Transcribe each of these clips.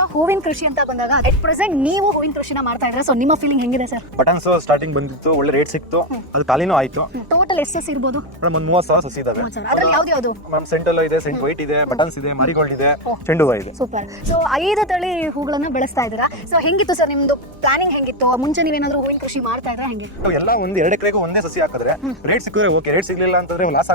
ಇವಾಗ ಹೂವಿನ ಕೃಷಿ ಅಂತ ಬಂದಾಗ ಅಟ್ ಪ್ರೆಸೆಂಟ್ ನೀವು ಹೂವಿನ ಕೃಷಿನ ಮಾಡ್ತಾ ಇದ್ರೆ ಸೊ ನಿಮ್ಮ ಫೀಲಿಂಗ್ ಹೆಂಗಿದೆ ಸರ್? ಬಟನ್ಸ್ ಸ್ಟಾರ್ಟಿಂಗ್ ಬಂದಿತ್ತು, ಒಳ್ಳೆ ರೇಟ್ ಸಿಕ್ತು, ಅದು ಖಾಲಿನೂ ಆಯ್ತು. ಟೋಟಲ್ ಎಷ್ಟು ಇರ್ಬೋದು? ಮೇಡಮ್ ಒಂದು 30,000 ಸಸಿ ಇದಾವೆ. ಅದ್ರಲ್ಲಿ ಯಾವ್ದು? ಮೇಡಮ್ ಸೆಂಟೆಲ್ಲೋ ಇದೆ, ಸೆಂಟ್ ವೈಟ್ ಇದೆ, ಬಟನ್ಸ್ ಇದೆ, ಮಾರಿಗೋಲ್ಡ್ ಇದೆ, ಚೆಂಡು ಹೂವ ಇದೆ. ಸೂಪರ್. ಸೊ 5 ತಳಿ ಹೂಗಳನ್ನ ಬೆಳೆಸ್ತಾ ಇದ್ದೀರಾ. ಸೊ ಹೆಂಗಿತ್ತು ಸರ್ ನಿಮ್ದು ಪ್ಲಾನಿಂಗ್ ಹೆಂಗಿತ್ತು? ಮುಂಚೆ ನೀವೇನಾದ್ರೂ ಹೂವಿನ ಕೃಷಿ ಮಾಡ್ತಾ ಇದ್ರೆ ಹೆಂಗೆ? ಎಲ್ಲ ಒಂದು 2 ಎಕರೆಗೂ ಒಂದೇ ಸಸಿ ಹಾಕಿದ್ರೆ ರೇಟ್ ಸಿಕ್ಕಿದ್ರೆ ಓಕೆ, ರೇಟ್ ಸಿಗ್ಲಿಲ್ಲ ಅಂತಂದ್ರೆ ಲಾಸ್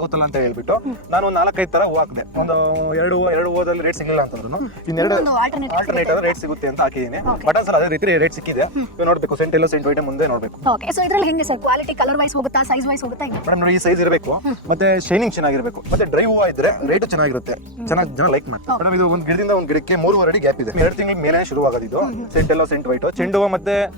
ಆಗುತ್ತಲ್ಲ ಅಂತ ಹೇಳ್ಬಿಟ್ಟು ನಾನು ಒಂದು 4-5 ತರ ಹೂ ಹಾಕಿದೆ. ಒಂದು ಎರಡು ಹೂವದಲ್ಲಿ ರೇಟ್ ಸಿಗ್ಲಿಲ್ಲ ಅಂತಂದ್ರು ಇನ್ನೆರಡು ಆಲ್ಟರ್ನೇಟ್ ಆದ್ರೆ ರೇಟ್ ಸಿಗುತ್ತೆ ಅಂತ ಹಾಕಿದೀನಿ. ಬಟನ್ಸ್ ಅದೇ ರೀತಿ ರೇಟ್ ಸಿಕ್ಕಿದೆ. ನೀವು ನೋಡ್ಬೇಕು, ಸೆಂಟ್ ಎಲ್ಲೋ ಸೆಂಟ್ ವೈಟ್ ಮುಂದೆ ನೋಡ್ಬೇಕು. ಓಕೆ. ಸೊ ಇದ್ರಲ್ಲಿ ಹೆಂಗೆ ಸರ್ ಕ್ವಾಲಿಟಿ ಕಲರ್ ವೈಸ್ ಹೋಗುತ್ತಾ, ಸೈಜ್ ವೈಸ್ ಹೋಗುತ್ತಾ? ಮೇಡಮ್ ನೋಡಿ, ಈ ಸೈಜ್ ಇರಬೇಕು, ಮತ್ತೆ ಶೈನಿಂಗ್ ಚೆನ್ನಾಗಿರ್ಬೇಕು, ಮತ್ತೆ ಡ್ರೈ ಹೂವ ಇದ್ರೆ ರೇಟ್ ಚೆನ್ನಾಗಿರುತ್ತೆ, ಚೆನ್ನಾಗಿ ಜನ ಲೈಕ್ ಮಾಡ್ತಾರೆ. ಮೇಡಮ್ ಇದು ಒಂದು ಗಿಡದಿಂದ ಒಂದು ಗಿಡಕ್ಕೆ 3.5 ಅಡಿ ಗ್ಯಾಪ್ ಇದೆ. 2 ತಿಂಗಳ ಮೇಲೆ ಶುರು ಆಗೋದು ಸೆಂಟ್ ಎಲ್ಲೋ ಸೆಂಟ್ ವೈಟ್. ಚೆಂಡು ಹೂವ ಮತ್ತೆ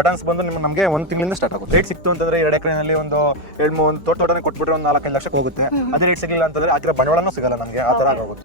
ಬಟನ್ಸ್ ಬಂದು ನಮಗೆ 1 ತಿಂಗಳಿಂದ ಸ್ಟಾರ್ಟ್ ಆಗುತ್ತೆ. ರೇಟ್ ಸಿಕ್ತು ಅಂತಂದ್ರೆ 2 ಎಕರೆನಲ್ಲಿ ಒಂದು 2-3 ತೋಟನೇ ಕೊಟ್ಬಿಟ್ರೆ ಒಂದು 4-5 ಲಕ್ಷಕ್ಕೆ ಹೋಗುತ್ತೆ. ಅದೇ ರೇಟ್ ಸಿಗಲಿಲ್ಲ ಅಂತಂದ್ರೆ ಹಾಕಿರೋ ಬಂಡವಾಳನೂ ಸಿಗಲ್ಲ ನಮಗೆ, ಆ ತರ ಆಗೋಗುತ್ತೆ.